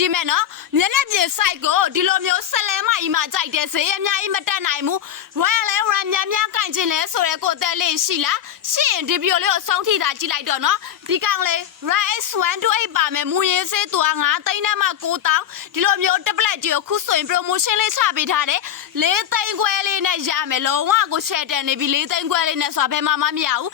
ဒီမဲ့နော်မျက်နှာပြင် site ကိုဒီလိုမျိုးဆက်လဲမကြီးမှကြိုက်တယ်ဈေးအများကြီးမတက်နိုင်ဘူးဝမ်လဲဝမ်များကင်ကျင်လဲဆိုရဲကိုတဲလေးရှိလားရှင့်ဒီဗီဒီယိုလေးကိုစောင်းထိတာကြည့်လိုက်တော့နော်ဒီကောင်လေး RX128 ပါမယ်မူရင်းစေးသူက9သိန်းနဲ့မှ9000ဒီလိုမျိုးတစ်ပလက်ကြီးကိုခုဆိုရင် promotion လေးချပေးထားတယ်4သိန်းခွဲလေးနဲ့ရမယ်လုံးဝကို share တက်နေပြီ4သိန်းခွဲလေးနဲ့ဆိုတာဘယ်မှမရဘူး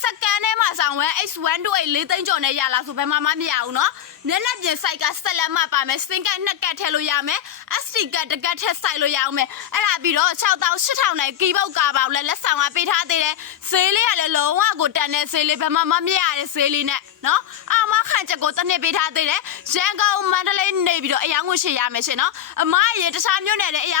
စကန်ထဲမှာဆောင်ဝဲ X128 4သိန်းကျော်နဲ့ရလာဆိုဘယ်မှမရဘူးနော်မျက်နှာပြင် site ကဆက်လက်မှပါမယ်စင်ကတ်2ကတ်ထည့်လို့ရမယ် SD ကတ်တစ်ကတ်ထည့်စိုက်လို့ရအောင်မယ်အဲ့ဒါပြီးတော့6000 8000နဲ့ကီးပုတ်ကာပေါက်လဲလက်ဆောင်ကပေးထားသေးတယ်ဈေးလေးကလည်းလုံးဝကိုတန်တဲ့ဈေးလေးဘယ်မှမမြရတဲ့ဈေးလေးနဲ့နော်အာမခံချက်ကိုတစ်နှစ်ပေးထားသေးတယ်ရန်ကုန်မန္တလေးနေပြီးတော့အယောင်ငွေရှေ့ရမယ်ရှင်နော်အမရေတခြားမြို့နယ်တဲ့အယော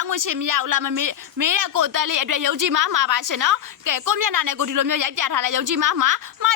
င်ငွေရှေ့မရဘူးလားမမေးတဲ့ကိုတက်လေးအတွက်ယုံကြည်မှာပါရှင်နော်ကဲကိုမျက်နှာနဲ့ကိုဒီလိုမျိုးရိုက်ပြထားလဲယုံကြည်မှာ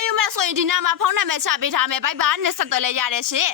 ယူမဲ့ဆိုရင်ဒီနာမှာဖုန်းနံပါတ်ချပေးထားမယ်ဘိုက်ဘာနဲ့ဆက်သွယ်လဲရတယ်ရှင်